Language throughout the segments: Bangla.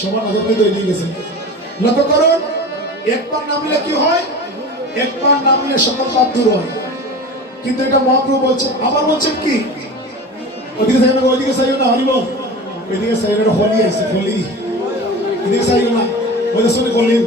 সমান আদর্শিত হয়ে গেছে। লক্ষ্য করুন, একবার নামলে কি হয়? একবার নামলে সকল পাপ দূর হয়। কিন্তু এটা মহাপ্রভু বলছেন, আবার বলছেন কি? ওদিকে চাইবে, ওইদিকে চাইও না, হরিব ওইদিকে চাইবে, হোলি আছে, হোলি এদিকে চাইও না, ওইটা শুনে বললেন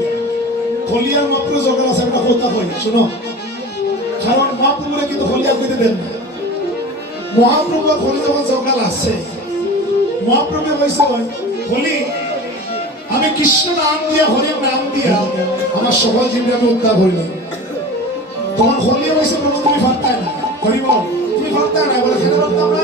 হলিয়ার মাত্র জগৎ আছে, একটা কথা হয় শোনো। কারণ মহাপ্রভুরা কিন্তু হলিয়া কইতে দেন না। মহাপ্রভু হলি যখন জগৎ আছে, মহাপ্রভু হয়েছে হলি আমি কৃষ্ণ নাম দিয়া, হরির নাম দিয়া আমার সকল জীবনে আমি উদ্ধার করিলাম। তখন হলি হয়েছে বলো তুমি ফারতায় না, হরি বল তুমি ফারতায় না, বলে খেতে পারতাম না।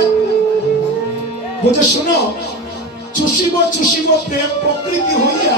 বলছে শোনো, চুষিব চুষিব প্রেম প্রকৃতি হইয়া,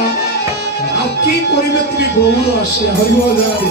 আর কি করিবে তুমি গৌর আসিয়া, হরি বল জানাবে।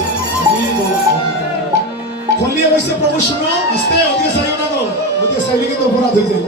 হলিয়া হয়েছে প্রভু শোনো, আস্তে ওদিকে চাইও না গো, ওদিকে চাইলে কিন্তু অপরাধ হয়ে যায়,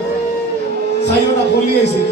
চাইও না। হলি আইসে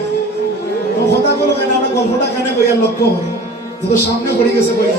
কথা বলো কেন, আমরা গল্পটা কেন বইয়া লক্ষ্য হল যত সামনে পড়ে গেছে বই।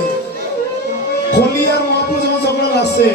হলি আর মহাপ্রভু যখন ঝগড়া আছে,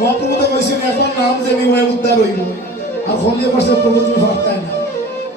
মহাপ্রভু তো কইছেন এখন নাম যে নিয়ে উদ্ধার হইব, আর হলিয়া বসে প্রভু তুমি ভাবতাই না,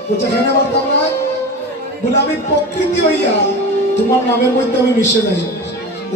বলছে কেন ভাবতাম না? বলে আমি প্রকৃতি হইয়া তোমার নামের মধ্যে আমি মিশে যাই।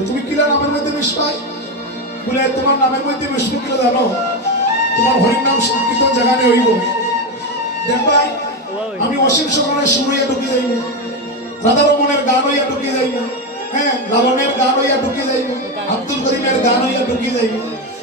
তুমি কিলা নামের মধ্যে মিশবাই? বলে তোমার নামের মধ্যে মিশবো কিনা জানো? তোমার হরির নাম সংকীর্তন জায়গানে হইব, দেখবাই আমি অসীম সকলের সুর হইয়া ঢুকে যাইব, রাধা রমনের গান হইয়া ঢুকে যাইব, হ্যাঁ লালনের গান হইয়া ঢুকে যাইব, আব্দুল করিমের গান হইয়া ঢুকে যাইব।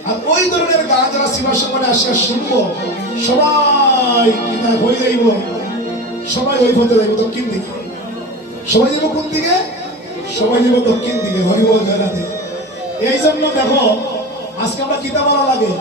আর ওই ধরনের গান যারা শিবাসকলে আসিয়া শুনবো, সবাই হয়ে যাইব, সবাই ওই হতে যাইব দক্ষিণ দিকে। সবাই যাবো কোন দিকে? সবাই যাবো দক্ষিণ দিকে, হরিবল জয়রাধে। এই জন্য দেখো আজকে আমরা কিতাব বলা লাগে,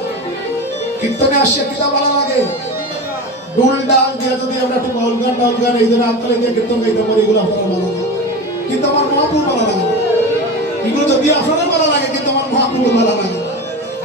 কীর্তনে আসিয়া কিতাব বলা লাগে, ডুল ডাল দিয়ে যদি আমরা একটু বাউল গান টাউল গান এই ধরনের আত্মালে দিয়ে কীর্তন গাইতে পারি, এগুলো আপনারা ভালো লাগে। কিন্তু আমার মহাপুর ভালো লাগে, এগুলো যদি আপনারা ভালো লাগে, কিন্তু আমার মহাপ্রভুর ভালো লাগে।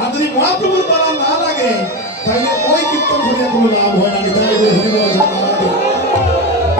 আর যদি মহাপ্রভুর ভালো না লাগে, তাহলে ওই কীর্তন করে কোনো লাভ হয় না।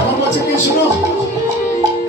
আমার বলছে কি শুনো,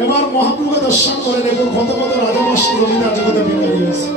এবার মহাপ্রভুকে দর্শন করে দেখুন কত কত রাজবর্ষ রবীন্দ্র জগতে বিদায় দিয়েছে।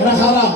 এরা খারাপ,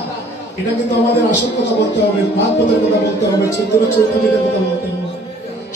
এটা কিন্তু আমাদের আসল কথা বলতে হবে, ভাগবতের কথা বলতে হবে, চৈতন্য চৈতন্যের কথা বলতে হবে।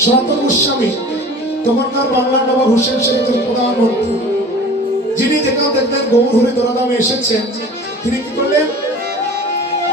সনাতন গোস্বামী তখনকার বাংলার নবাব হোসেন শেখের প্রধানমন্ত্রী, যিনি যেখানে দেখলেন গৌর হরি দরাদামে এসেছেন, তিনি কি করলেন?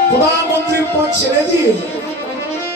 প্রধানমন্ত্রীর পদ ছেড়ে দিয়ে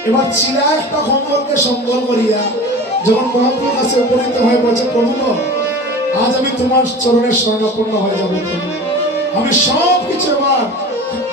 এবার চিরা একটা সম্পর্কে সম্বল করিয়া যখন মহাপ্রভুর কাছে উপনীত হয়ে বলছে, প্রভু আজ আমি তোমার চরণের শরণাপন্ন হয়ে যাবো, আমি সব কিছু এবার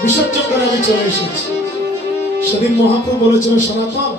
বিসর্জন করে আমি চলে এসেছি। সেদিন মহাপ্রভু বলেছিল, সনাতন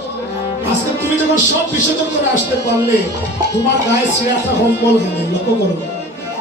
আজকে তুমি যখন সব বিসর্জন করে আসতে পারলে, তোমার গায়ে চিরাটা সম্বল কেন? লক্ষ্য করো,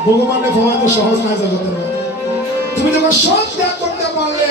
ভগবানের ভাবা তো সহজ নয় জগতের। তুমি যখন সব ত্যাগ করতে পারলে,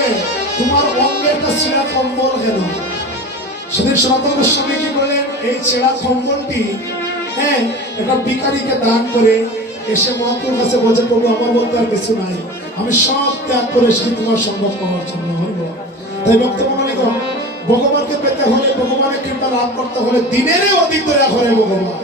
তোমার অঙ্গে একটা চিরা কম্বল কেন? সেদিন সনাতন গোস্বামী কি বললেন, এই ছেঁড়া কম্বলটি হ্যাঁ একটা ভিখারীকে দান করে এসে মহাপ্রভুর কাছে বলছে, প্রভু আমার বলতে আর কিছু নাই, আমি সব ত্যাগ করে এসেছি তোমার সম্ভব পাওয়ার জন্য। তাই বক্তব্য মানে ভগবানকে পেতে হলে, ভগবানের কৃপা লাভ করতে হলে দিনেরও অধিক দয়া করে ভগবান।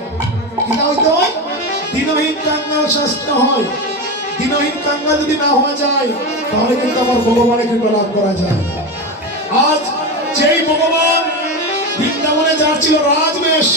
কিনা হইতে হয়? দিনহীন কাঙ্গাল শাস্তি হয়। দিনহীন কাঙ্গাল যদি না হয়ে যায়, তাহলে কিন্তু আমার ভগবানের কৃপা লাভ করা যায়। আজ যেই ভগবান বৃন্দাবনে যার ছিল রাজবেশ,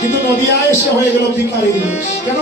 কিন্তু নদিয়ায় এসে হয়ে গেল ভিখারি বেশ। কেন?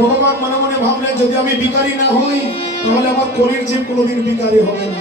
ভগবান মনে মনে ভাবলেন, যদি আমি ভিখারি না হই, তাহলে আমার কলির জীব কোনোদিন ভিখারি হবে না।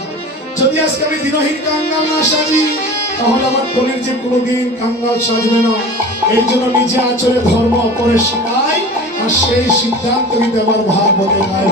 যদি আজকে আমি দিনহীন কাঙ্গাল না সাজি, তাহলে আমার কলির জীব কোনোদিন কাঙ্গাল সাজবে না। এই জন্য নিজে আচরে ধর্ম অপরে শেখাই, আর সেই সিদ্ধান্ত নিতে আমার ভাগবতে গায়।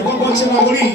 এখন বলছে নাগরী,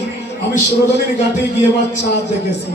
আমি সুরদলির ঘাটে গিয়ে এবার চাঁদ দেখেছি।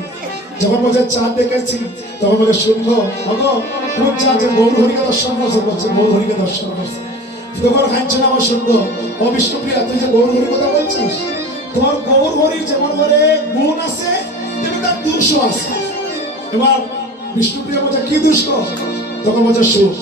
যখন বলছে চাঁদ দেখেছি, তখন বলে শুনবো কোন চাঁদ? গৌর হরিকে দর্শন করছে, বলছে গৌর হরিকে দর্শন করছে। তোমার খাইছে না আমার শুনবো, ও বিষ্ণুপ্রিয়া তুই যে গৌর হরির কথা বলছিস, তোমার গৌর হরির যেমন করে গুণ আছে, তেমনি তার দোষও আছে। এবার বিষ্ণুপ্রিয়া বলছে কি দোষ? তখন বলছে শুন,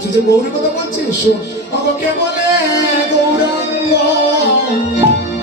তুই যে গৌরের কথা বলছিস শুন। কে বলে গৌরাঙ্গ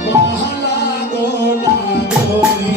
বাহালা গোনা গৌরী,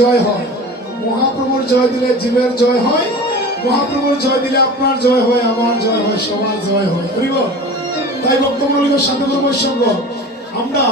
জয় হয়। মহাপ্রভুর জয় দিলে জীবের জয় হয়, মহাপ্রভুর জয় দিলে আপনার জয় হয়, আমার জয় হয়, সবার জয় হয়। হরিব। তাই বক্তব্য সাথে বৈষম্য, আমরা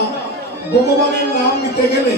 ভগবানের নাম নিতে গেলে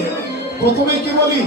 প্রথমে কি বলি?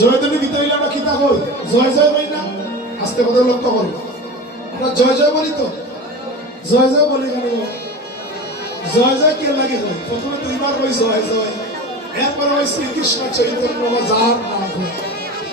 জয়ধ্বনি দিতে হইলে আমরা কি তা করি? জয় জয় বলি না? আস্তে কথা লক্ষ্য করবো, আমরা জয় জয় বলি তো? জয় জয় বলি কেন? জয় জয় কে লাগে হয়? প্রথমে দুইবার ওই জয় জয়, একবার ওই শ্রীকৃষ্ণ চৈতন্য বা যার নাম হয়,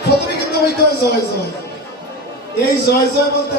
প্রথমে কিন্তু হইতে হয় জয় জয়। এই জয় জয় বলতে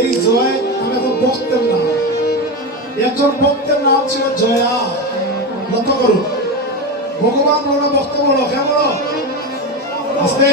এই জয় আমি এখন ভক্তের নাম, একজন ভক্তের নাম ছিল জয়া। লক্ষ্য করুন, ভগবান বড় ভক্ত বড়, কে বড়? আস্তে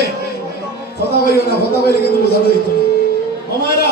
কথা বলিও না, কথা বলে কিন্তু বোঝানো দিত না। আমায়রা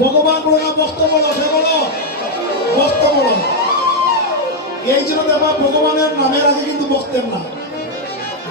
ভগবান বড় না ভক্ত বড়, কে বড়? ভক্ত বড়। এই জন্য দেখবা ভগবানের নামের আগে কিন্তু ভক্তের নাম,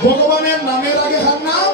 ভগবানের নামের আগে খান নাম,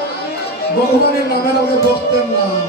ভগবানের নামের আগে ভক্তের নাম।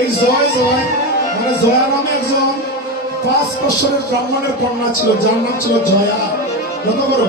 এই জয় জয় মানে জয়া নামে একজন 5 বছরের ব্রাহ্মণের কন্যা ছিল, যার নাম ছিল জয়া। লক্ষ্য করো,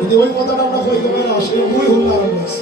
যদি ওই কথাটা আমরা কই গেলে আসলে ওই হল আরম্ভ হয়েছে,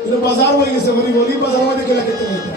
কিন্তু বাজার হয়ে গেছে, বলি বাজার মধ্যে গেলে খেতে হইতে।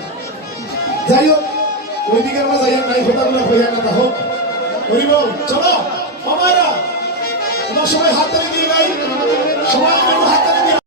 যাই হোক, ওই দিকে আমরা যাই নাই, কথাগুলো হইয়া না হোক। হরিব, চলো আমারা সবাই হাত তালি দিয়ে গাই, সবাই হাত